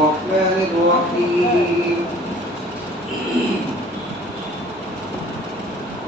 الرحمن الرحيم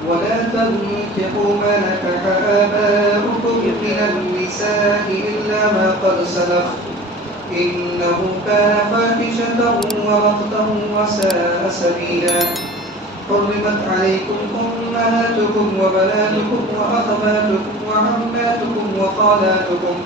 ولا تنكحوا ما نكح آباؤكم من النساء إلا ما قد سلف إنه كان فاحشة ومقتا وساء سبيلا حرمت عليكم أمهاتكم وبناتكم وأخواتكم وعماتكم وخالاتكم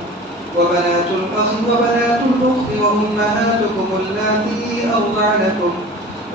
وبنات الأخ وبنات الأخت وأمهاتكم اللاتي أرضعنكم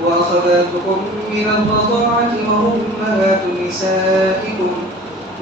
وأخواتكم من الرضاعة وأمهات نسائكم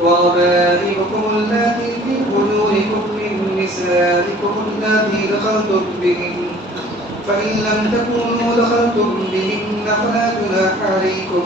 وربائبكم اللاتي في حجوركم من نسائكم اللاتي دخلتم بهن فإن لم تكونوا دخلتم بهن فلا جناح عليكم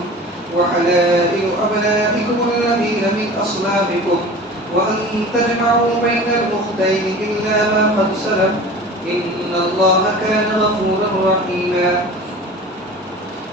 وحلائل أبنائكم الذين من أصلابكم وأن تجمعوا بين الأختين إلا ما قد سلف إن الله كان غفورا رحيما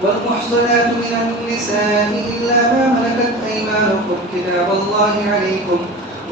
والمحصنات من النساء إلا ما ملكت أيمانكم كتاب الله عليكم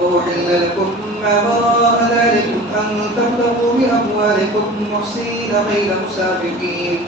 وأحل لكم ما وراء ذلكم أن تبتغوا بأموالكم محسنين غير مسافحين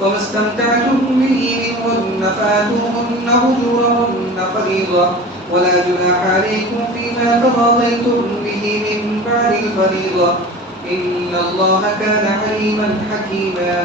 وما استمتعتم به منهن فآتوهن أجورهن فريضة ولا جناح عليكم فيما تراضيتم به من بعد الفريضة إن الله كان عليما حكيما.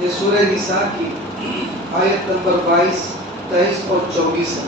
یہ سورہ نساء کی آیت نمبر 22, 23 اور 24 ہے.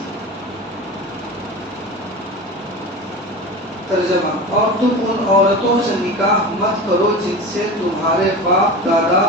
ترجمہ: اور تم ان عورتوں سے نکاح مت کرو جن سے تمہارے باپ دادا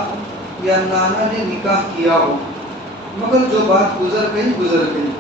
یا نانا نے نکاح کیا ہو، مگر جو بات گزر گئی.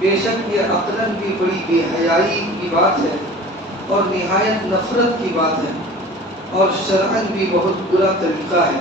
بے شک یہ عقلاً بھی بڑی بے حیائی کی بات ہے اور نہایت نفرت کی بات ہے اور شرعاً بھی بہت برا طریقہ ہے.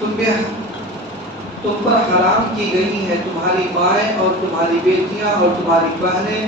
تم پر حرام کی گئی ہیں تمہاری مائیں اور تمہاری بیٹیاں اور تمہاری بہنیں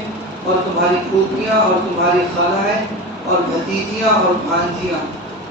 اور تمہاری پھوپھیاں اور تمہاری خالائیں اور بھتیجیاں اور بھانجیاں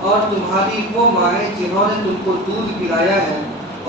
اور تمہاری وہ مائیں جنہوں نے تم کو دودھ پلایا ہے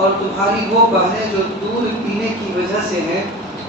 اور تمہاری وہ بہنیں جو دودھ پینے کی وجہ سے ہیں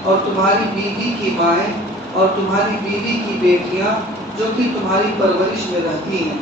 اور تمہاری بیوی کی مائیں اور تمہاری بیوی کی بیٹیاں جو کہ تمہاری پرورش میں رہتی ہیں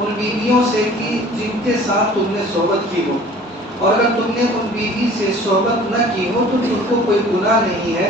ان بیویوں سے کہ جن کے ساتھ تم نے صحبت کی ہو، اور اگر تم نے ان بیوی سے صحبت نہ کی ہو تو تم کو کوئی گناہ نہیں ہے،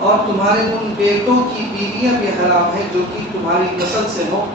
اور تمہارے ان بیٹوں کی بیویاں بھی حرام ہیں جو کہ تمہاری نسل سے ہوں،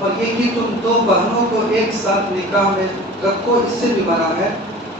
اور یہ کہ تم دو بہنوں کو ایک ساتھ نکاح میں رکھو اس سے بھی منع ہے،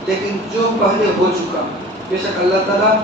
لیکن جو پہلے ہو چکا. بے شک اللہ تعالیٰ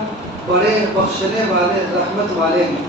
بڑے بخشنے والے رحمت والے ہیں.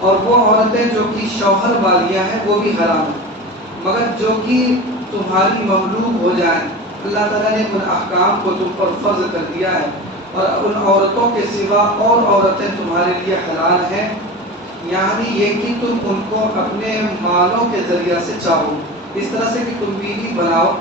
اور وہ عورتیں جو کہ شوہر والیاں ہیں وہ بھی حرام ہیں، مگر جو کہ تمہاری مملوک ہو جائیں. اللہ تعالیٰ نے ان احکام کو تم پر فرض کر دیا ہے، اور ان عورتوں کے سوا اور عورتیں تمہارے لیے حلال ہیں، یعنی یہ کہ تم ان کو اپنے مالوں کے ذریعہ سے چاہو، اس طرح سے کہ تم بیوی بناؤ،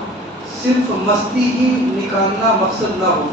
صرف مستی ہی نکالنا مقصد نہ ہو.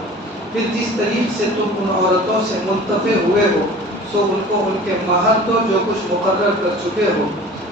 پھر جس طریق سے تم ان عورتوں سے منتفع ہوئے ہو سو ان کو ان کے مہر دو جو کچھ مقرر کر چکے ہو،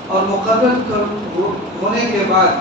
اور مقرر ہونے کے بعد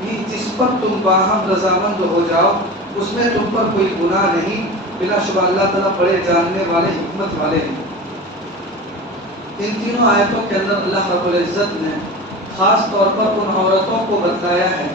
بھی جس پر تم باہم رضامند ہو جاؤ اس میں تم پر کوئی گناہ نہیں. بلا شبہ اللہ تعالیٰ بڑے جاننے والے حکمت والے ہیں. ان تینوں آیتوں کے اندر اللہ رب العزت نے خاص طور پر ان عورتوں کو بتلایا ہے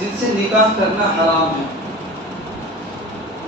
جن سے نکاح کرنا حرام ہے.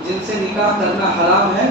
جن سے نکاح کرنا حرام ہے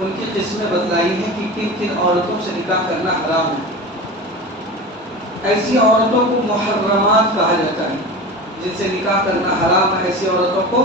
ان کی قسمیں بتلائی ہیں کہ کن کن عورتوں سے نکاح کرنا حرام ہے. ایسی عورتوں کو محرمات کہا جاتا ہے. جن سے نکاح کرنا حرام ہے ایسی عورتوں کو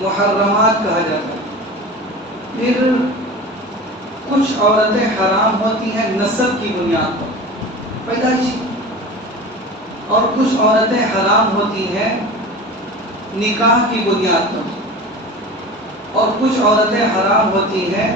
محرمات کہا جاتا ہے. پھر کچھ عورتیں حرام ہوتی ہیں نسب کی بنیاد پر، پیدائش، اور کچھ عورتیں حرام ہوتی ہیں نکاح کی بنیاد پر، اور کچھ عورتیں حرام ہوتی ہیں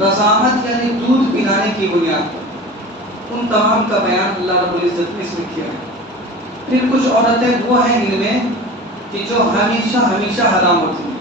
رضاعت یعنی دودھ پلانے کی بنیاد پر. ان تمام کا بیان اللہ رب العزت نے اس میں کیا ہے. پھر کچھ عورتیں وہ ہیں ان میں کہ جو ہمیشہ حرام ہوتی ہیں،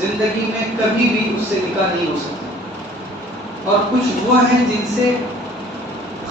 زندگی میں کبھی بھی اس سے نکاح نہیں ہو سکتا، اور کچھ وہ ہیں جن سے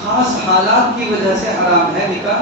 خاص حالات کی وجہ سے حرام ہے نکاح،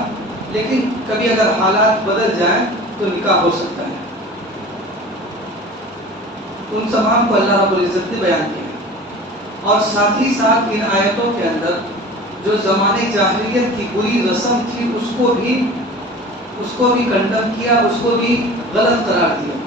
لیکن کبھی اگر حالات بدل جائیں تو نکاح ہو سکتا ہے. ان تمام کو اللہ رب العزت نے بیان کیا. اور ساتھ ہی ساتھ ان آیتوں کے اندر جو زمانے جاہلیت کی بری رسم تھی اس کو بھی کنڈم کیا، اس کو بھی غلط قرار دیا۔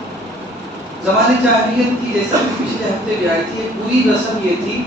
زمانے جاہلیت کی، جیسا کہ پچھلے ہفتے بھی آئی تھی، ایک بری رسم یہ تھی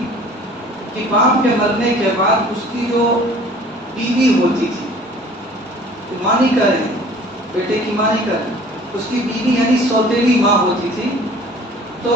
کہ باپ کے مرنے کے بعد اس کی جو بیوی ہوتی تھی، ماں نہیں کر رہے ہیں، بیٹے کی ماں نہیں کر رہے، اس کی بیوی یعنی سوتیلی ماں ہوتی تھی، تو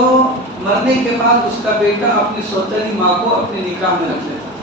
مرنے کے بعد اس کا بیٹا اپنی سوتیلی ماں کو اپنے نکاح میں رکھ لیتا تھا۔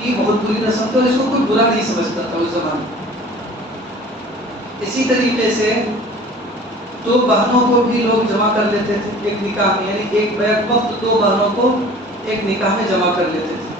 یہ بہت بری رسم تھی اور اس کو کوئی برا نہیں سمجھتا تھا اس زمانے میں۔ اسی طریقے سے دو بہنوں کو بھی لوگ جمع کر لیتے تھے ایک نکاح میں، یعنی ایک بیک وقت دو بہنوں کو ایک نکاح میں جمع کر لیتے تھے۔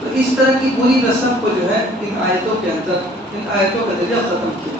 تو اس طرح کی بری رسم کو جو ہے ان آیتوں کے اندر، ان آیتوں کا ذریعہ ختم کیا۔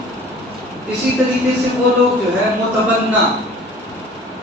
اسی طریقے سے وہ لوگ جو ہے متبنہ،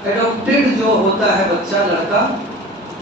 ایڈاپٹیڈ جو ہوتا ہے بچہ لڑکا،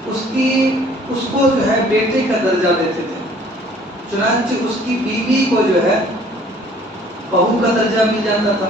اس کو جو ہے بیٹے کا درجہ دیتے تھے، چنانچہ اس کی بیوی کو جو ہے بہو کا درجہ مل جاتا تھا،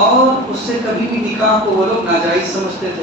اور اس سے کبھی بھی نکاح کو وہ لوگ ناجائز سمجھتے تھے،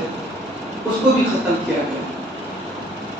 اس کو بھی ختم کیا گیا۔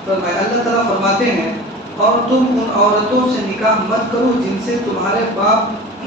فرمایا، اللہ تعالیٰ فرماتے ہیں اور تم ان عورتوں سے نکاح مت کرو جن سے تمہارے باپ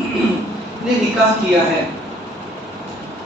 نے نکاح کیا ہے۔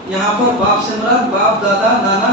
یہاں پر باپ سے مراد باپ، دادا، نانا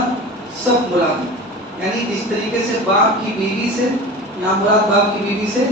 سب مراد ہے، یعنی جس طریقے سے باپ کی بیوی سے، یہاں مراد باپ کی بیوی سے،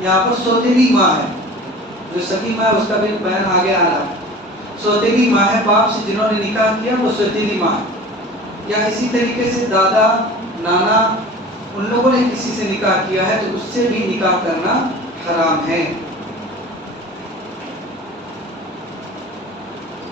یہاں پر سوتیلی ماں ہے، جو سگی ماں ہے اس کا بھی بیان آگے آ رہا ہے۔ سوتیلی ماں ہے باپ سے جنہوں نے نکاح کیا، وہ سوتیلی ماں ہے، یا اسی طریقے سے دادا، نانا، ان لوگوں نے کسی سے نکاح کیا ہے تو اس سے بھی نکاح کرنا حرام ہے۔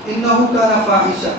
انہو کان فاحشہ،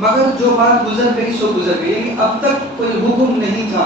مگر جو بات گزر گئی سو گزر گئی، یعنی اب تک کوئی حکم نہیں تھا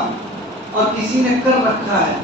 اور کسی نے کر رکھا ہے،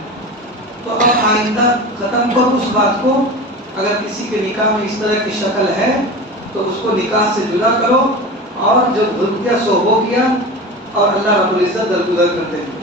تو اب آئندہ ختم کرو اس بات کو۔ اگر کسی کے نکاح میں اس طرح کی شکل ہے تو اس کو نکاح سے جدا کرو، اور جب ہو گیا سو ہو گیا، اور اللہ رب العزت درگزر کرتے ہیں۔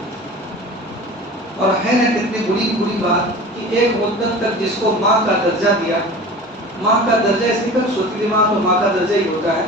اور ہے نا کتنی بری بات کہ ایک مدت تک جس کو ماں کا درجہ دیا، ماں کا درجہ اس لیے کہ سوتیلی ماں تو ماں کا درجہ ہی ہوتا ہے،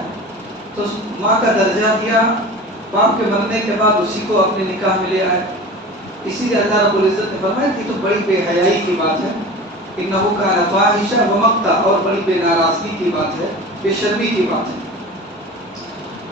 تو ماں کا درجہ دیا، باپ کے مرنے کے بعد اسی کو اپنے نکاح میں لے آئے۔ اسی لیے اللہ رب العزت نے فرمایا کہ تو بڑی بے حیائی کی بات ہے، انہو کان فاحشہ ومقتا، اور بڑی بے ناراضگی کی بات ہے، بے شرمی کی بات ہے۔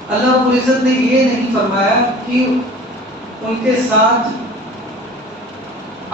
اللہ رب العزت نے یہ نہیں فرمایا کہ ان کے ساتھ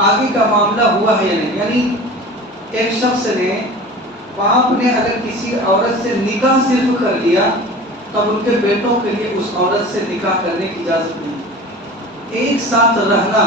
آگے کا معاملہ ہوا ہے یا نہیں، یعنی ایک شخص نے، باپ نے اگر کسی عورت سے نکاح صرف کر لیا تب ان کے بیٹوں کے لیے اس عورت سے نکاح کرنے کی اجازت نہیں۔ ایک ساتھ رہنا،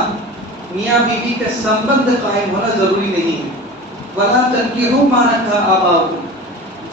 میاں بیوی کے سمبند قائم ہونا ضروری نہیں ہے۔ وَلَا تَنْكِحُوا مَا نَكَحَ آبَاؤُكُمْ،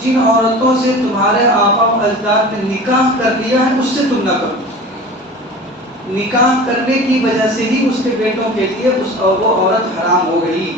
جن عورتوں سے تمہارے آبا و اجداد نے نکاح کر لیا ہے اس سے تم نہ کرو۔ نکاح کرنے کی وجہ سے ہی اس کے بیٹوں کے لیے وہ عورت حرام ہو گئی،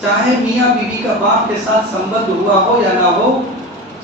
چاہے میاں بیوی کا باپ کے ساتھ سمبند ہوا ہو یا نہ ہو،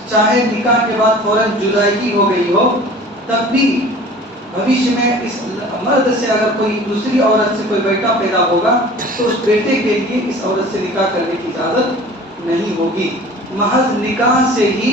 چاہے نکاح کے بعد فوراً جدائی ہو گئی ہو، تب بھی بھویشیہ میں اس مرد سے اگر کوئی دوسری عورت سے کوئی بیٹا پیدا ہوگا تو اس بیٹے کے لیے اس عورت سے نکاح کرنے کی اجازت نہیں ہوگی۔ محض نکاح سے ہی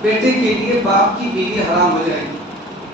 بیٹے کے لیے باپ کی بیوی حرام ہو جائے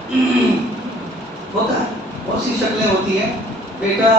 گی۔ ہوتا ہے، بہت سی شکلیں ہوتی ہیں، بیٹا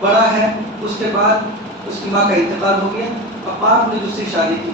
بڑا ہے، اس کے بعد اس کی ماں کا انتقال ہو گیا، اب باپ نے دوسری شادی کی،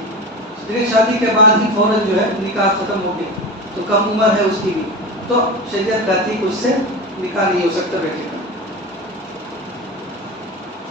لیکن شادی کے بعد ہی فوراً جو ہے نکاح ختم ہو گیا، تو کم عمر ہے اس کی بھی، تو شریعت کہتی کہ اس سے نکاح نہیں ہو سکتا بیٹے کا۔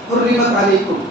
حرمت علیکم،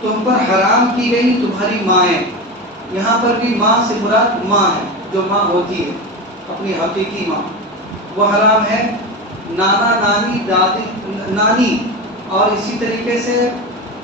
تم پر حرام کی گئی تمہاری مائیں، یہاں پر بھی ماں سے مراد ماں ہے، جو ماں ہوتی ہے اپنی حقیقی ماں، وہ حرام ہے۔ نانا، نانی، دادی، نانی، اور اسی طریقے سے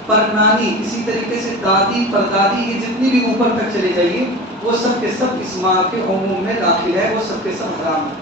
پرنانی، اسی طریقے سے دادی، پردادی، یہ جتنی بھی اوپر تک چلے جائیے وہ سب کے سب اس ماں کے عموم میں داخل ہے، وہ سب کے سب حرام ہے۔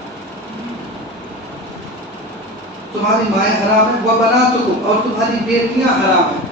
تمہاری مائیں حرام ہیں، وبناتکم، اور تمہاری بیٹیاں حرام ہیں۔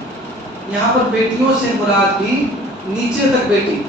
یہاں پر بیٹیوں سے مراد بھی نیچے تک بیٹی،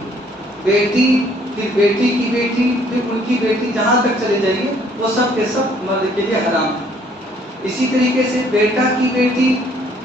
بیٹی، پھر بیٹی کی بیٹی، پھر ان کی بیٹی، جہاں تک چلے جائیے وہ سب کے سب مرد کے لیے حرام ہے۔ اسی طریقے سے بیٹا کی بیٹی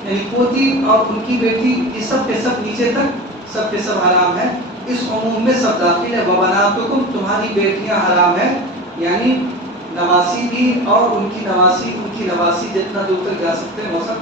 یعنی پوتی اور ان کی بیٹی، یہ سب کے سب نیچے تک سب کے سب حرام ہے، اس عموم میں سب داخل ہے۔ وبناتکم، تمہاری بیٹیاں حرام ہیں، یعنی نواسی بھی اور ان کی نواسی جتنا دور تک جا سکتے ہیں وہ سب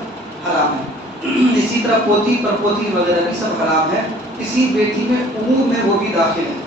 حرام ہے. اسی طرح پوتی پر پوتی وغیرہ بھی سب حرام ہے. کسی بیٹی میں امور میں وہ بھی داخل ہے.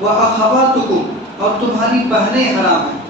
وَأَخَوَاتُكُمْ اور تمہاری بہنیں حرام ہیں.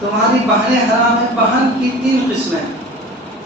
تمہاری بہنیں حرام ہیں. بہن کی 3 قسمیں.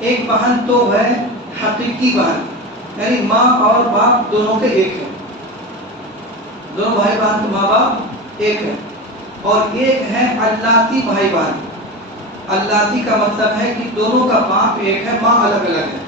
ایک بہن تو ہے حقیقی بہن یعنی ماں اور باپ دونوں کے ایک ہے. دونوں بھائی بہن کے ماں باپ ایک ہے. اور ایک ہے اللاتی بھائی بہن. اللاتی کا مطلب ہے کہ دونوں کا باپ ایک ہے ماں الگ الگ ہے.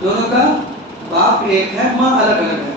دونوں کا باپ ایک ہے ماں الگ الگ ہے.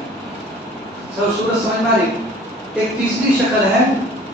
سب صورت سمجھ میں آ رہی. ایک تیسری شکل ہے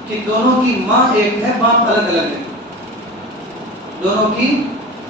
کہ دونوں کی ماں ایک ہے باپ الگ الگ ہے. دونوں کی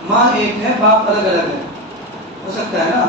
ماں ایک ہے باپ الگ الگ ہے. ہو سکتا ہے نا.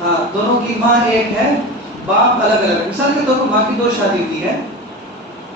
ہاں دونوں کی ماں ایک ہے باپ الگ الگ ہے. مثال کے طور پر ماں کی 2 شادی ہوئی ہے.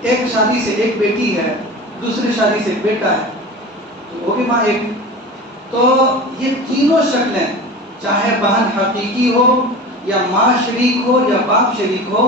ایک شادی سے ایک بیٹی ہے, دوسری شادی سے ایک بیٹا ہے, تو وہ بھی ماں ایک. تو یہ تینوں شکلیں چاہے بہن حقیقی ہو یا ماں شریک ہو یا باپ شریک ہو,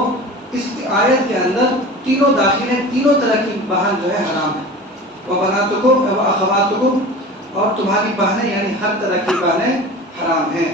اس آیت کے اندر تینوں داخل ہیں. تینوں طرح کی بہن جو ہے حرام ہے. وَبَنَاتُكُمْ وَأَخَوَاتُكُمْ اور تمہاری بہنیں یعنی ہر طرح کی بہنیں حرام ہیں.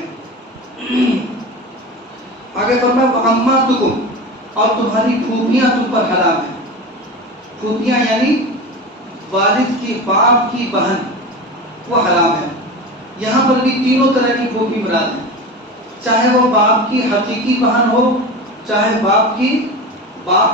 آگے فرمایا وَأَمَّاتُكُمْ اور تمہاری پھوپھیاں تم پر حرام ہیں. پھوپھیاں یعنی والد کی باپ کی بہن وہ حرام ہے. یہاں پر بھی تینوں طرح کی پھوپھی مراد ہیں. چاہے وہ باپ کی حقیقی بہن ہو, چاہے باپ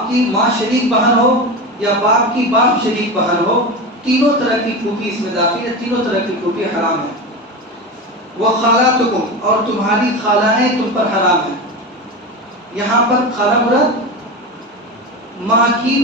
کی ماں شریک بہن ہو یا باپ کی باپ شریک بہن ہو, تینوں طرح کی پھوپھی اس میں داخل ہے. تینوں طرح کی پھوپھی حرام ہے. وَخَالَاتُكُمْ اور تمہاری خالائیں تم پر حرام ہیں. یہاں پر خالہ مراد ماں کی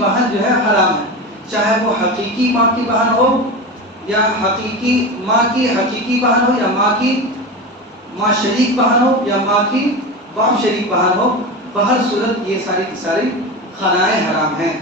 بہن جو ہے حرام ہے. چاہے وہ حقیقی ماں کی بہن ہو یا حقیقی ماں کی حقیقی بہن ہو یا ماں شریک بہن ہو یا ماں کی باپ شریک بہن ہو, بہر صورت یہ ساری کی ساری خالائیں حرام ہیں.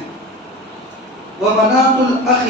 وَبَنَاتُ الْأَخِ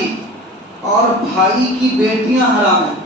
اور بھائی کی بیٹیاں حرام ہیں.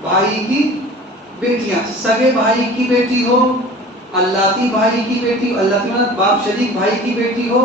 بھائی کی بیٹیاں, سگے بھائی کی بیٹی ہو, اللاتی بھائی کی بیٹی, اللاتی مطلب باپ شریک بھائی کی بیٹی ہو,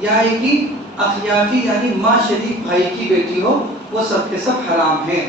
یا ایک ہی اخیافی یعنی ماں شریک بھائی کی بیٹی ہو, وہ سب کے سب حرام ہیں.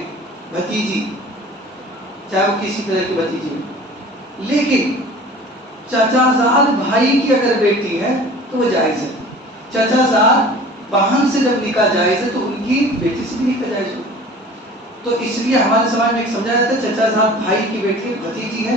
بھتیجی چاہے وہ کسی طرح کی بھتیجی ہو. لیکن چچا زاد بھائی کی اگر بیٹی ہے تو وہ جائز ہے. چچا زاد بہن سے جب نکاح جائز ہے تو ان کی بیٹی سے بھی نکاح جائز ہو. تو اس لیے ہمارے سماج میں ایک سمجھایا جاتا ہے چچا زاد بھائی کی بیٹی بھتیجی ہے.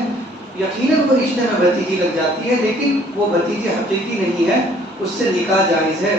یقیناً وہ رشتے میں بھتیجی لگ جاتی ہے لیکن وہ بھتیجی حقیقی نہیں ہے, اس سے نکاح جائز ہے.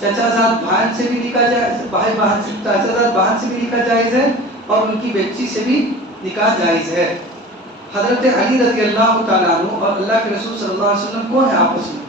چچا زاد بہن سے بھی نکاح جائز, بھائی بہن سے, چچا زاد بہن سے بھی نکاح جائز ہے اور ان کی بیٹی سے بھی نکاح جائز ہے. حضرت علی رضی اللہ تعالیٰ عنہ اور اللہ کے رسول صلی اللہ علیہ وسلم کون ہے آپس میں؟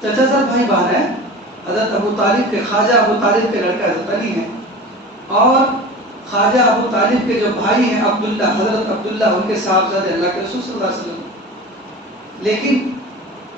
چچا زاد بھائی بہن ہے. حضرت ابو طالب کے خواجہ ابو طالب کے لڑکے حضرت علی ہیں, اور خواجہ ابو طالب کے جو بھائی ہیں عبداللہ, حضرت عبداللہ, ان کے صاحبزادے اللہ کے رسول صلی اللہ علیہ وسلم. لیکن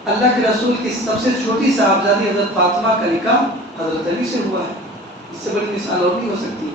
اللہ کے رسول کی سب سے چھوٹی صاحبزادی حضرت فاطمہ کا نکاح حضرت علی سے ہوا ہے. اس سے بڑی مثال اور نہیں ہو سکتی.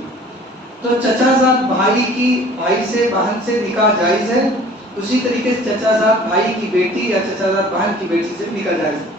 تو چچا زاد بھائی سے بہن سے نکاح جائز ہے. اسی طریقے سے چچا زاد بھائی کی بیٹی یا چچا زاد بہن کی بیٹی سے نکاح جائز ہے.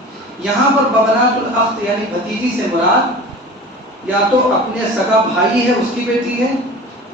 یہاں پر ببنات الاخت یعنی بھتیجی سے مراد یا تو اپنے سگا بھائی ہے اس کی بیٹی ہے,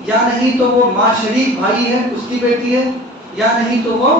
یا نہیں تو وہ ماں شریک بھائی ہے اس کی بیٹی ہے, یا نہیں تو وہ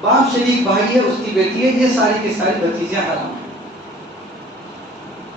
باپ شریک بھائی ہے اس کی بیٹی ہے. یہ ساری کی ساری بھتیجیاں حرام ہیں.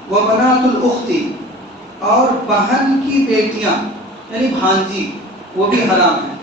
وبنات الاخت اور بہن کی بیٹیاں یعنی بھانجی وہ بھی حرام ہے.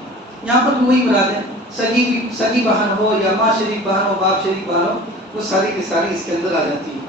یہاں پر وہی مراد ہے سگی بہن ہو یا ماں شریک بہن ہو باپ شریک بہن ہو, وہ ساری کی ساری اس کے اندر آ جاتی ہے.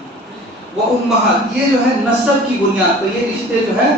وہ امہات یہ جو ہے نسب کی بنیاد پر, یہ رشتے جو ہے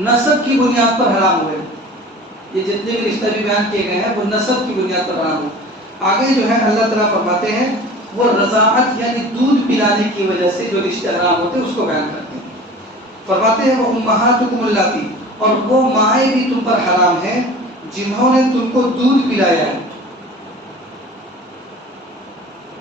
نسب کی بنیاد پر حرام ہوئے. یہ جتنے بھی رشتے بھی بیان کیے گئے ہیں وہ نسب کی بنیاد پر حرام ہوئے. آگے جو ہے اللہ تعالیٰ فرماتے ہیں وہ رضاعت یعنی دودھ پلانے کی وجہ سے جو رشتے حرام ہوتے ہیں اس کو بیان کرتے ہیں. فرماتے ہیں وہ امہاتکم اللاتی اور وہ مائیں بھی تم پر حرام ہیں جنہوں نے تم کو دودھ پلایا ہے.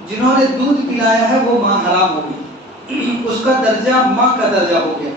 جنہوں نے دودھ پلایا ہے وہ ماں حرام ہوگی, اس کا درجہ ماں کا درجہ ہو گیا.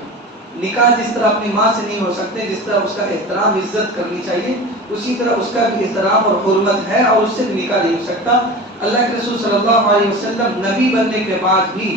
نکاح جس طرح اپنی ماں سے نہیں ہو سکتے، جس طرح اس کا احترام عزت کرنی چاہیے، اسی طرح اس کا بھی احترام اور حرمت ہے، اور اس سے بھی نکاح نہیں ہو سکتا۔ اللہ کے رسول صلی اللہ علیہ وسلم نبی بننے کے بعد بھی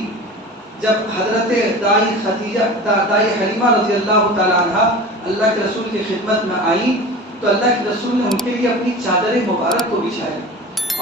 جب حضرت دائی حلیمہ رضی اللہ تعالیٰ عنہ اللہ کے رسول کی خدمت میں آئی تو اللہ کے رسول نے ان کے لیے اپنی چادر مبارک کو بچھایا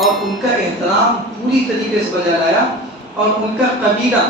اور ان کا احترام پوری طریقے سے بجا لایا، اور ان کا قبیلہ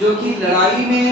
جو کہ لڑائی میں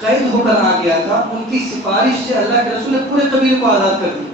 قید ہو کر آ گیا تھا، ان کی سفارش سے اللہ کے رسول نے پورے قبیلے کو آزاد کر دیا۔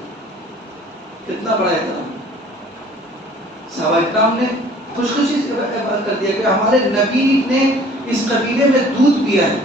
کتنا بڑا احترام! صحابہ کرام نے خوشخوشی سے کر دیا کہ ہمارے نبی نے اس قبیلے میں دودھ پیا ہے،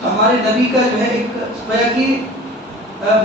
تو ہمارے نبی کا جو ہے ایک گویا کہ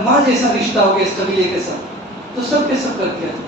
ماں جیسا رشتہ ہو گیا اس قبیلے کے ساتھ، تو سب کے سب کر دیا تھا۔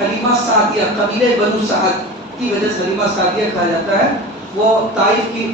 حلیمہ سعدیہ، قبیلہ بنو سعد کی وجہ سے حلیمہ سعدیہ کہا جاتا ہے، وہ طائف کی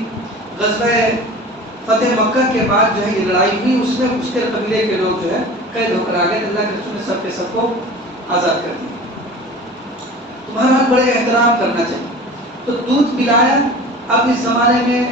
غزوہ فتح مکہ کے بعد جو ہے یہ لڑائی ہوئی، اس میں اس کے قبیلے کے لوگ جو ہے قید ہو کر آ گئے، اللہ کے رسول نے سب کے سب کو آزاد کر دیا۔ تمہارا بڑے احترام کرنا چاہیے۔ تو دودھ پلایا، اب اس زمانے میں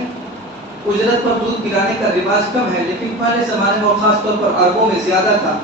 اجرت پر دودھ پلانے کا رواج کم ہے، لیکن پہلے زمانے میں خاص طور پر عربوں میں زیادہ تھا،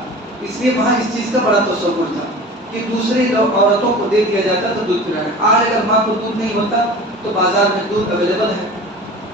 اس لیے وہاں اس چیز کا بڑا تصور تھا کہ دوسرے عورتوں کو دے دیا جاتا تو دودھ پلانے۔ آج اگر ماں کو دودھ نہیں ہوتا تو بازار میں دودھ اویلیبل ہے،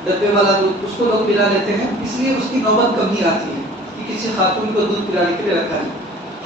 ڈبے والا دودھ، اس کو لوگ پلا لیتے ہیں، اس لیے اس کی نوبت کم ہی آتی ہے کہ کسی خاتون کو دودھ پلانے کے لیے رکھا ہے۔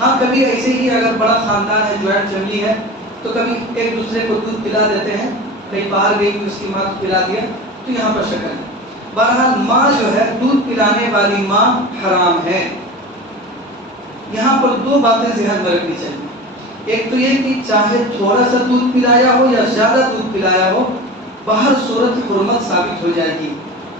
ہاں کبھی ایسے ہی اگر بڑا خاندان ہے، جوائنٹ فیملی ہے، تو کبھی ایک دوسرے کو دودھ پلا دیتے ہیں، کہیں باہر گئی اس کی ماں کو پلا دیا، تو یہاں پر شکل ہے۔ بہرحال ماں جو ہے دودھ پلانے والی ماں حرام ہے۔ یہاں پر دو باتیں ذہن میں رکھنی چاہیے، ایک تو یہ کہ چاہے تھوڑا سا دودھ پلایا ہو یا زیادہ دودھ پلایا ہو، باہر صورت حرمت ثابت ہو جائے گی،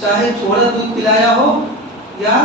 چاہے تھوڑا دودھ پلایا ہو یا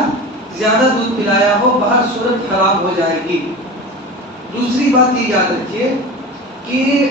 زیادہ دودھ پلایا ہو، باہر صورت حرام ہو جائے گی۔ دوسری بات یہ یاد رکھیے کہ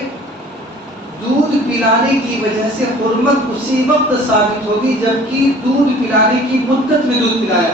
دودھ پلانے کی وجہ سے حرمت اسی وقت ثابت ہوگی جبکہ دودھ پلانے کی مدت میں دودھ پلایا۔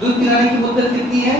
دودھ پلانے کی مدت کتنی ہے؟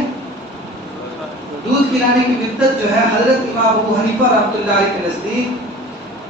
دودھ پلانے کی مدت جو ہے حضرت امام ابو حنیفہ رحمۃ اللہ علیہ کے نزدیک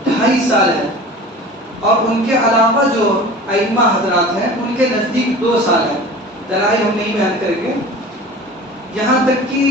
2.5 سال ہے، اور ان کے علاوہ جو ائمہ حضرات ہیں ان کے نزدیک 2 سال ہے۔ دلائل ہم نہیں بیان کریں گے، یہاں تک کہ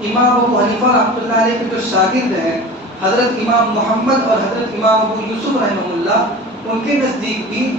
امام ابو حنیفہ رحمۃ اللہ علیہ کے جو شاگرد ہیں حضرت امام محمد اور حضرت امام ابو یوسف رحمہ اللہ، ان کے نزدیک بھی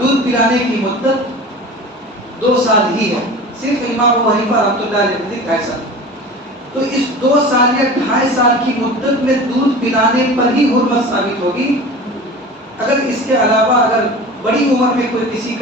دودھ پلانے کی مدت 2 سال ہی ہے، صرف امام ابو حنیفہ رحمۃ اللہ علیہ کے نزدیک 2.5 سال۔ تو اس 2 سال یا 2.5 سال کی مدت میں دودھ پلانے پر ہی حرمت ثابت ہوگی۔ اگر اس کے علاوہ اگر بڑی عمر میں کوئی کسی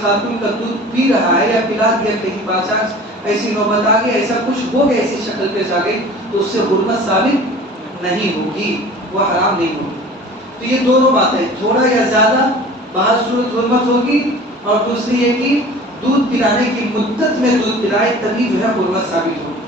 خاتون کا دودھ پی رہا ہے یا پلا دیا، کہیں باچانس ایسی نوبت آ گئی، ایسا کچھ ہو گیا، ایسی شکل پیش آ گئی، تو اس سے حرمت ثابت نہیں ہوگی، وہ حرام نہیں ہوگی۔ تو یہ دونوں باتیں، تھوڑا یا زیادہ باہر صورت حرمت ہوگی، اور دوسری یہ کہ دودھ پلانے کی مدت میں دودھ پلائے تبھی جو ہے حرمت ثابت ہوگی۔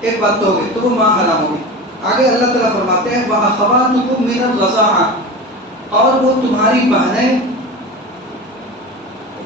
ایک بات تو ہو گئی، تو وہ ماں حرام ہوگی۔ آگے اللہ تعالیٰ فرماتے ہیں وَأَخَوَاتُكُم مِّنَ الرَّضَاعَةِ، اور وہ تمہاری بہنیں،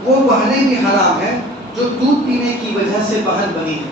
وہ بہنیں بھی حرام ہیں جو دودھ پینے کی وجہ سے بہن بنی ہے۔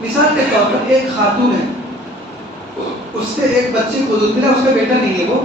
مثال کے طور پر ایک خاتون ہے، اس سے ایک بچے کو دودھ پلا، اس کا بیٹا نہیں ہے وہ،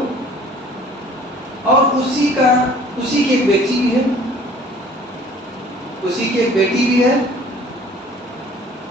اور اسی کی ایک بیٹی بھی ہے، اسی کی ایک بیٹی بھی ہے،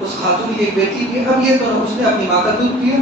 اس خاتون کی ایک بیٹی بھی ہے۔ اب یہ تو اس نے اپنی ماں کا دودھ پیا،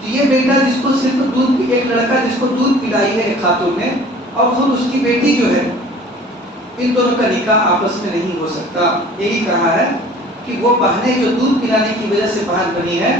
تو یہ بیٹا جس کو صرف دودھ، ایک لڑکا جس کو دودھ پلائی ہے ایک خاتون نے، اور خود اس کی بیٹی جو ہے، ان دونوں کا نکاح آپس میں نہیں ہو سکتا۔ یہی کہا ہے کہ وہ بہنیں جو دودھ پلانے کی وجہ سے بہن بنی ہے،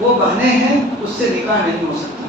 وہ بہنیں ہیں، اس سے نکاح نہیں ہو سکتا۔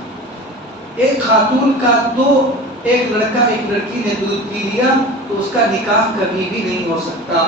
ایک خاتون کا تو ایک لڑکا ایک لڑکی نے دودھ پی لیا تو اس کا نکاح کبھی بھی نہیں ہو سکتا۔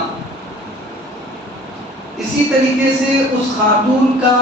اسی طریقے سے اس خاتون کا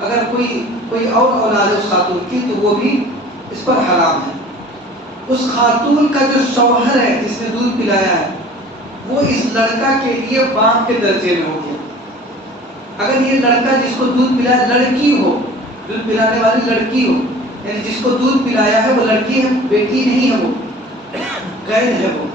اگر کوئی اور اولاد ہے اس خاتون کی، تو وہ بھی اس پر حرام ہے۔ اس خاتون کا جو شوہر ہے جس نے دودھ پلایا ہے، وہ اس لڑکا کے لیے باپ کے درجے میں ہو گیا۔ اگر یہ لڑکا جس کو دودھ پلایا لڑکی ہو، دودھ پلانے والی لڑکی ہو، یعنی جس کو دودھ پلایا ہے وہ لڑکی ہے، بیٹی نہیں ہے، وہ غیر ہے وہ۔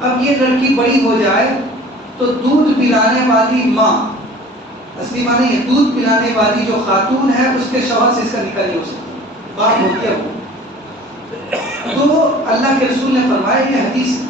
اب یہ لڑکی بڑی ہو جائے تو دودھ پلانے والی ماں، اصلی ماں نہیں ہے، دودھ پلانے والی جو خاتون ہے اس کے شوہر سے اس کا نکاح نہیں ہو سکتا، باپ ہو گیا وہ۔ تو اللہ کے رسول نے فرمایا، یہ حدیث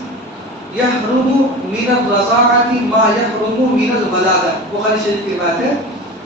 یحرم من الرضاعۃ ما یحرم من الولادہ، بخاری شریف کی بات ہے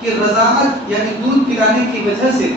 کہ رضاعت یعنی دودھ پلانے کی وجہ سے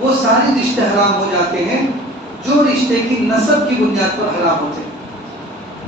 وہ سارے رشتے حرام ہو جاتے ہیں جو رشتے کی نسب کی بنیاد پر حرام ہوتے ہیں،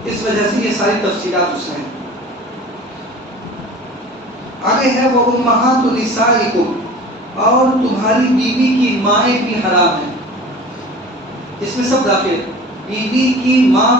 اس وجہ سے یہ ساری تفصیلات اس میں ہیں۔ آگے ہے وہ امہات نسائکم، اور تمہاری بیوی کی مائیں بھی حرام ہیں، اس میں سب داخل ہے، بیوی کی ماں،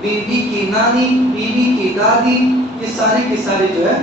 بیوی کی نانی، بیوی کی دادی، یہ سارے کے سارے جو ہے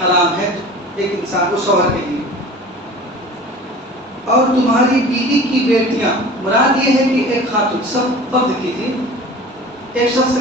حرام ہے ایک انسان کو شوہر کے لیے۔ اور تمہاری بیوی کی بیٹیاں، مراد یہ ہے کہ ایک خاتون، سب فرد کی تھی، ایک شخص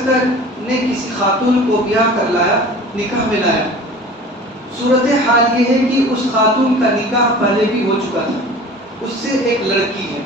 نے کسی خاتون کو بیاہ کر لایا، نکاح میں لایا، صورتحال یہ ہے کہ اس خاتون کا نکاح پہلے بھی ہو چکا تھا، اس سے ایک لڑکی ہے،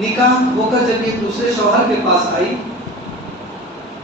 نکاح ہو کر جب یہ دوسرے شوہر کے پاس آئی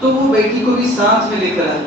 تو وہ بیٹی کو بھی ساتھ میں لے کر آئی،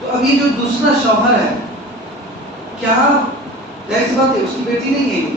تو اب یہ جو دوسرا شوہر ہے، کیا ایسی بات ہے اس کی بیٹی نہیں ہے یہ،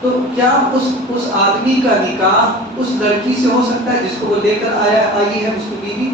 تو کیا اس آدمی کا نکاح اس لڑکی سے ہو سکتا ہے جس کو وہ لے کر آئی ہے اس کی بیوی؟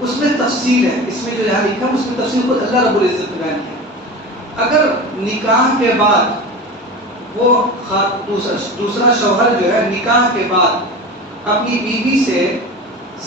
اس میں تفصیل ہے، اس میں جو یہاں لکھا اس میں تفصیل خود اللہ رب العزت نے بیان کیا۔ اگر نکاح کے بعد وہ دوسرا شوہر جو ہے نکاح کے بعد اپنی بیوی سے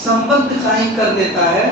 سمبند قائم کر دیتا ہے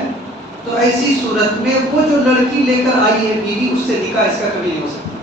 تو ایسی صورت میں وہ جو لڑکی لے کر آئی ہے بیوی، اس سے نکاح اس کا کبھی نہیں ہو سکتا۔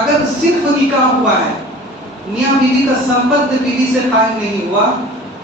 اگر صرف نکاح ہوا ہے، میاں بیوی کا سمبند بیوی سے قائم نہیں ہوا،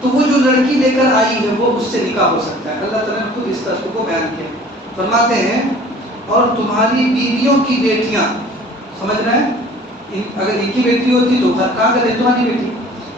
تو وہ جو لڑکی لے کر آئی ہے وہ اس سے نکاح ہو سکتا ہے۔ اللہ تعالیٰ نے خود اس طرح کو بیان کیا، فرماتے ہیں اور تمہاری بیویوں کی بیٹیاں، سمجھ رہے ہیں، اگر ان کی بیٹی ہوتی تو کہاں کرے تمہاری بیٹی،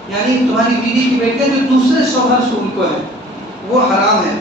یعنی تمہاری بیوی کی بیٹیاں جو دوسرے شوہر سے ان کو ہے وہ حرام ہے،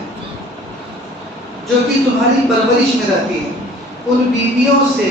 جو کہ تمہاری پرورش میں رہتی ہیں، ان بیویوں سے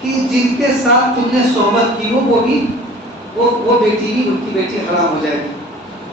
کہ جن کے ساتھ تم نے صحبت کی ہو وہ بیٹی بھی، ان کی بیٹی حرام ہو جائے گی،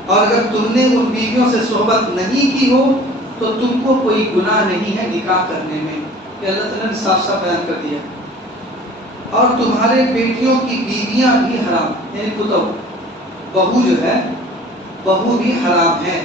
اور اگر تم نے ان بیویوں سے صحبت نہیں کی ہو تو تم کو کوئی گناہ نہیں ہے نکاح کرنے میں، کہ اللہ تعالیٰ نے صاف صاف بیان کر دیا۔ اور تمہارے بیٹیوں کی بیویاں بھی حرام، یعنی کتب، بہو جو ہے بہو بھی حرام ہے،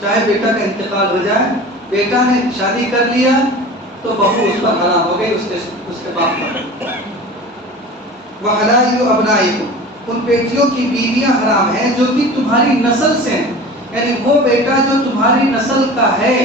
چاہے بیٹا کا انتقال ہو جائے، بیٹا نے شادی کر لیا تو بہو اس پر حرام ہو گئی، اس کے باپ پر۔ وَحَلَائِلُ أَبْنَائِكُمْ، ان بیٹیوں کی بیویاں حرام ہیں جو کہ تمہاری نسل سے ہیں، یعنی وہ بیٹا جو تمہاری نسل کا ہے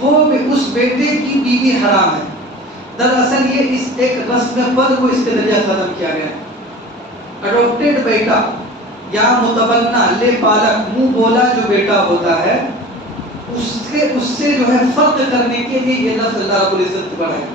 وہ اس بیٹے کی بیوی حرام ہے۔ دراصل یہ اس ایک رسم پر کو اس کے ذریعہ ختم کیا گیا ہے۔ اڈاپٹیڈ بیٹا یا متبنہ لے پالک منہ بولا جو بیٹا ہوتا ہے، اس سے جو ہے فرق کرنے کے لیے یہ لفظ اللہ رب العزت بڑھائے،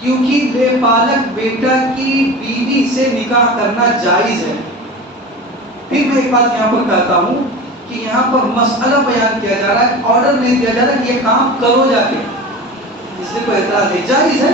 کیونکہ لے پالک بیٹا کی بیوی سے نکاح کرنا جائز ہے۔ پھر میں ایک بات یہاں پر کہتا ہوں کہ یہاں پر مسئلہ بیان کیا جا رہا ہے، آرڈر نہیں دیا جا رہا کہ یہ کام کرو جا کے، اس سے کوئی اعتراض نہیں، جائز ہے،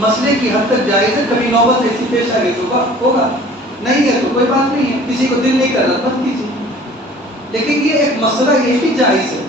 مسئلے کی حد تک جائز ہے، کبھی نوبت ایسی پیش آ گئی تو ہوگا، نہیں ہے تو کوئی بات نہیں ہے، کسی کو دل نہیں کر رہا مت کیجیے، لیکن یہ ایک مسئلہ یہ بھی جائز ہے۔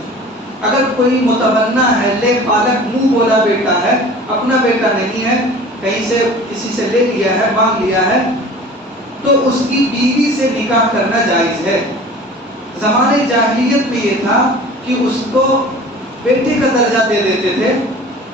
اگر کوئی متبنہ ہے، لے پالک منہ بولا بیٹا ہے، اپنا بیٹا نہیں ہے، کہیں سے کسی سے لے لیا ہے، مانگ لیا ہے، تو اس کی بیوی سے نکاح کرنا جائز ہے۔ زمانے جاہلیت میں یہ تھا کہ اس کو بیٹے کا درجہ دے دیتے تھے،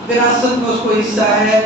وراثت میں اس کو حصہ ہے،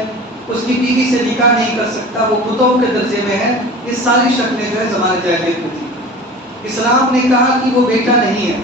اس کی بیوی سے نکاح نہیں کر سکتا، وہ کتب کے درجے میں ہے، یہ ساری شکلیں جو ہے زمانے جاہلیت میں تھی۔ اسلام نے کہا کہ وہ بیٹا نہیں ہے،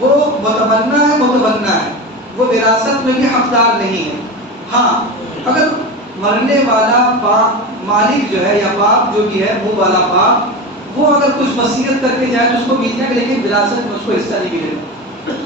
وہ متبنہ ہے، وہ وراثت میں بھی حقدار نہیں ہے۔ ہاں اگر مرنے والا مالک جو ہے یا باپ جو بھی ہے، منہ والا باپ، وہ اگر کچھ وصیت کر کے جائے تو اس کو مل جائے گا، لیکن وراثت میں اس کو حصہ نہیں ملے گا۔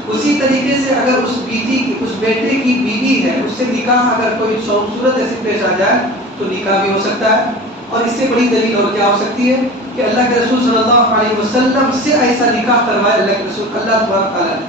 اسی طریقے سے اگر اس بیٹے کی بیوی ہے، اس سے نکاح اگر کوئی صورت ایسی پیش آ جائے تو نکاح بھی ہو سکتا ہے۔ اور اس سے بڑی دلیل اور کیا ہو سکتی ہے کہ اللہ کے رسول صلی اللہ علیہ وسلم سے ایسا نکاح کروایا اللہ کے رسول اللہ تبارک تعالیٰ نے۔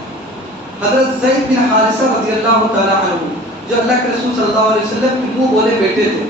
حضرت زید بن حارثہ رضی اللہ تعالیٰ عنہ، جو اللہ کے رسول صلی اللہ علیہ وسلم کے منہ بولے بیٹے تھے،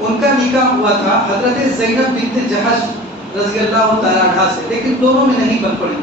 ان کا نکاح ہوا تھا حضرت زینب بنت جہش رضی اللہ تعالیٰ عنہ سے، لیکن دونوں میں نہیں بن پڑی،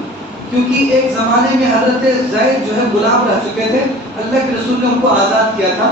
کیونکہ ایک زمانے میں حضرت زید جو ہے غلام رہ چکے تھے، اللہ کے رسول نے ان کو آزاد کیا تھا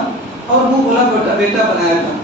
اور منہ بولا بیٹا بنایا تھا،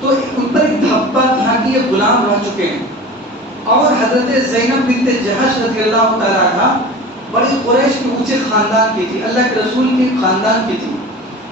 تو ان پر ایک دھبا تھا کہ یہ غلام رہ چکے ہیں اور حضرت زینب بنت جہش رضی اللہ تعالیٰ عنہ بڑی قریش کے اونچے خاندان کی تھی، اللہ کے رسول کے خاندان کی تھی،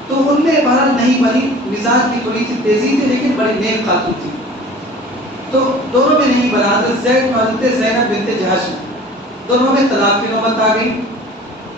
تو ان میں بہرحال نہیں بنی، مزاج کی تھوڑی سی تیزی تھی لیکن بڑی نیک خاتون تھی، تو دونوں میں نہیں بنا، حضرت زینب بنت جہش دونوں میں طلاق کی نوبت آ گئی۔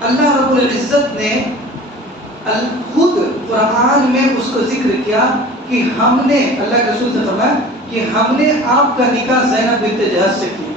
اللہ رب العزت نے خود قرآن میں اس کو ذکر کیا کہ ہم نے، اللہ کے رسول سے فرمایا کہ ہم نے آپ کا نکاح زینب بنت جہش سے کیا۔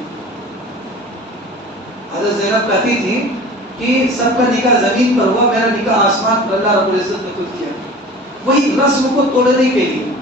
حضرت زینب کہتی تھی کہ سب کا نکاح زمین پر ہوا، میرا نکاح آسمان پر اللہ رب العزت نے خود کیا، وہی رسم کو توڑنے کے لیے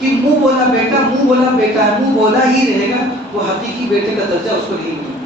کہ منہ بولا بیٹا، منہ بولا بیٹا ہے، منہ بولا ہی رہے گا، وہ حقیقی بیٹے کا درجہ اس کو نہیں ملے۔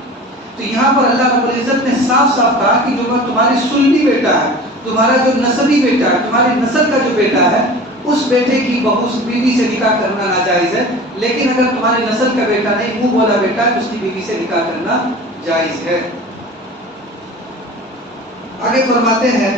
تو یہاں پر اللہ رب العزت نے صاف صاف کہا کہ جو تمہاری سلبی بیٹا ہے، تمہارا جو نسبی بیٹا ہے، تمہاری نسل کا جو بیٹا ہے، اس بیٹے کی بہو بیوی سے نکاح کرنا ناجائز ہے، لیکن اگر تمہاری نسل کا بیٹا نہیں، منہ بولا بیٹا ہے، اس کی بیوی سے نکاح کرنا جائز ہے۔ آگے فرماتے ہیں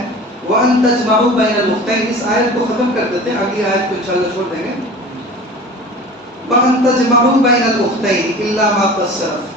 وَأَن تَجْمَعُوا بَيْنَ الْأُخْتَيْنِ، اس آیت کو ختم کر دیتے ہیں، اگلی آیت کو انشاءاللہ چھوڑ دیں گے۔ وَأَن تَجْمَعُوا بَيْنَ الْأُخْتَيْنِ إِلَّا مَا قَدْ سَلَفَ،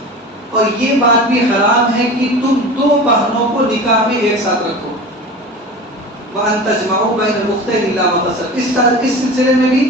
اور یہ بات بھی حرام ہے کہ تم دو بہنوں کو نکاح میں ایک ساتھ رکھو۔ وَأَن تَجْمَعُوا بَيْنَ الْأُخْتَيْنِ إِلَّا مَا قَدْ سَلَفَ، اس سلسلے میں بھی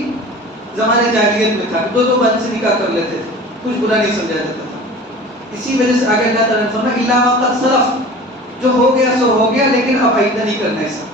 زمانے جاہلیت میں تھا، دو بہن سے نکاح کر لیتے تھے، کچھ برا نہیں سمجھا جاتا تھا۔ اسی وجہ سے آگے اللہ تعالیٰ نے فرمایا إِلَّا مَا قَدْ سَلَفَ، جو ہو گیا سو ہو گیا، لیکن اب آئندہ نہیں کرنا ایسا۔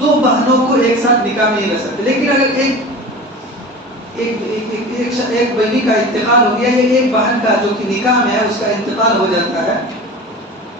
دو بہنوں کو ایک ساتھ نکاح میں نہیں رہ سکتے، لیکن اگر ایک بہن کا انتقال ہو گیا یا ایک بہن کا جو کہ نکاح میں ہے اس کا انتقال ہو جاتا ہے،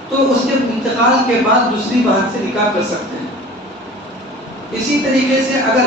تو اس کے انتقال کے بعد دوسری بہن سے نکاح کر سکتے ہیں۔ اسی طریقے سے اگر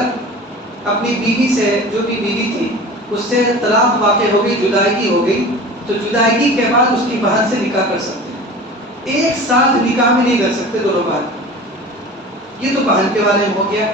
اپنی بیوی سے، جو بھی بیوی تھی، اس سے طلاق واقع ہو گئی، جدائیگی ہو گئی، تو جدائیگی کے بعد اس کی بہن سے نکاح کر سکتے ہیں۔ ایک ساتھ نکاح میں نہیں کر سکتے دونوں بہن، یہ تو بہن کے بارے میں ہو گیا۔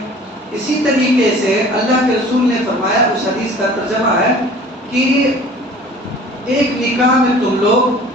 اسی طریقے سے اللہ کے رسول نے فرمایا، اس حدیث کا ترجمہ ہے کہ ایک نکاح میں تم لوگ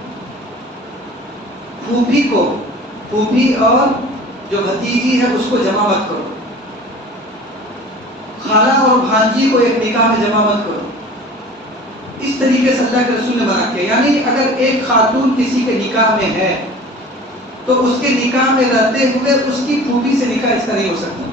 پھوپھی اور جو بھتیجی ہے اس کو جمع مت کرو، خالہ اور بھانجی کو ایک نکاح میں جمع مت کرو۔ اس طریقے سے اللہ کے رسول نے منع کیا، یعنی اگر ایک خاتون کسی کے نکاح میں ہے تو اس کے نکاح میں رہتے ہوئے اس کی پھوپھی سے نکاح اس کا نہیں ہو سکتا،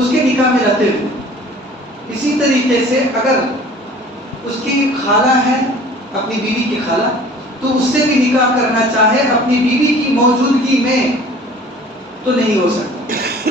اس کے نکاح میں رہتے ہوئے۔ اسی طریقے سے اگر اس کی خالہ ہے، اپنی بیوی کی خالہ، تو اس سے بھی نکاح کرنا چاہے اپنی بیوی کی موجودگی میں تو نہیں ہو سکتا۔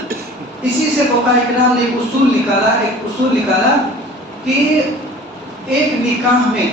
اسی سے فقہاء کرام نے ایک اصول نکالا کہ ایک نکاح میں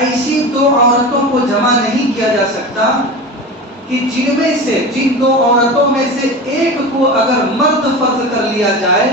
ایسی دو عورتوں کو جمع نہیں کیا جا سکتا کہ جن دو عورتوں میں سے ایک کو اگر مرد فرض کر لیا جائے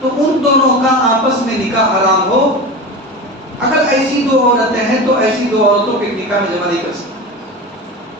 تو ان دونوں کا آپس میں نکاح حرام ہو۔ اگر ایسی دو عورتیں ہیں تو ایسی دو عورتوں کو ایک نکاح میں جمع نہیں کر سکتے۔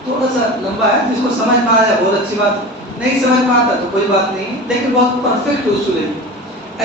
تھوڑا سا لمبا ہے، جس کو سمجھ میں آیا بہت اچھی بات، نہیں سمجھ میں آتا تو کوئی بات نہیں، لیکن بہت پرفیکٹ اصول ہے۔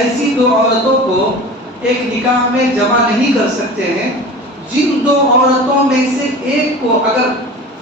ایسی دو عورتوں کو ایک نکاح میں جمع نہیں کر سکتے ہیں جن دو عورتوں میں سے ایک کو اگر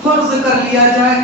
فرض کر لیا جائے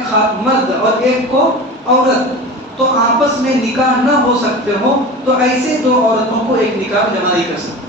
مرد اور ایک کو عورت تو آپس میں نکاح نہ ہو سکتے ہو، تو ایسے دو عورتوں کو ایک نکاح جمع نہیں کر سکتے۔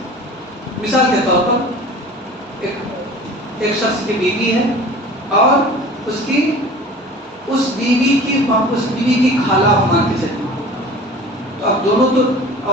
مثال کے طور پر ایک شخص کی بیوی ہے اور اس بیوی کی خالہ مان کے چلیے، تو اب دونوں تو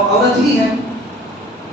عورت ہی ہیں،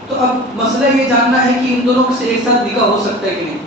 تو اب مسئلہ یہ جاننا ہے کہ ان دونوں سے ایک ساتھ نکاح ہو سکتا ہے کہ نہیں،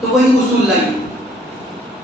تو وہی اصول لائیے۔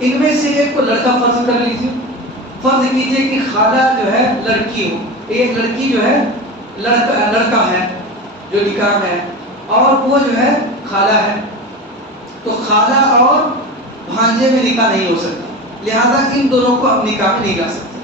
ان میں سے ایک کو لڑکا فرض کر لیجیے، فرض کیجیے کہ خالہ جو ہے لڑکی ہو، ایک لڑکی جو ہے لڑکا ہے جو نکاح ہے، اور وہ جو ہے خالہ ہے، تو خالہ اور بھانجے میں نکاح نہیں ہو سکتا، لہذا ان دونوں کو اب نکاح میں نہیں لا سکتے۔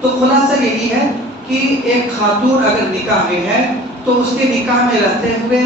تو خلاصہ یہی ہے کہ ایک خاتون اگر نکاح میں ہے تو اس کے نکاح میں رہتے ہوئے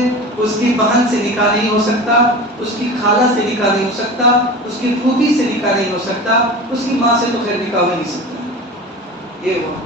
اس کی بہن سے نکاح نہیں ہو سکتا، اس کی خالہ سے نکاح نہیں ہو سکتا، اس کی پھوپھی سے نکاح نہیں ہو سکتا، اس کی ماں سے تو خیر نکاح ہو نہیں سکتا۔ یہ ہوا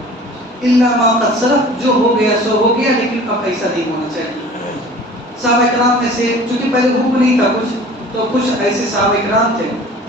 الا ما قد سلف، جو ہو گیا سو ہو گیا، لیکن اب ایسا نہیں ہونا چاہیے۔ صحابہ کرام میں سے چونکہ پہلے حکم نہیں تھا تو کچھ ایسے صحابہ کرام تھے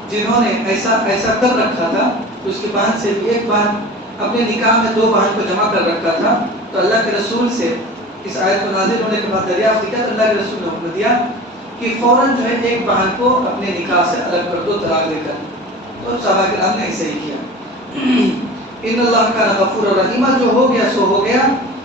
جنہوں نے ایسا کر رکھا تھا، تو اس کی بہن سے بھی ایک بہن اپنے نکاح میں دو بہن کو جمع کر رکھا تھا، تو اللہ کے رسول سے اس آیت کو نازل ہونے کے بعد دریافت کیا، تو اللہ کے رسول نے حکم دیا کہ فوراً جو ہے ایک بہن کو اپنے نکاح سے الگ کر دو طلاق دے کر. تو صحابہ کرام نے ایسے ہی کیا. ان اللہ کا غفور الرحیم، جو ہو گیا سو ہو گیا،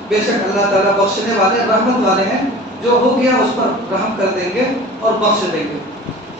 بے شک اللہ تعالیٰ بخشنے والے رحمت والے ہیں، جو ہو گیا اس پر رحم کر دیں گے اور بخش دیں گے.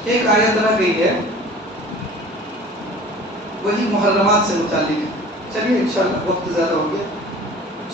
ایک آیت رہ گئی ہے وہی محرمات سے متعلق ہے. چلیے انشاءاللہ وقت زیادہ ہو گیا.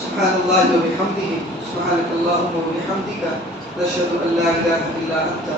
سبحان اللہ و بحمدہ، سبحانک اللہم و بحمدک، نشہد ان لا الہ الا انت،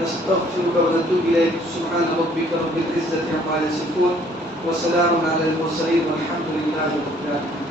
نستغفرک و نتوب الیک. سبحان ربک رب العزة عما یصفون وسلام علی المرسلین والحمد للہ رب العالمین.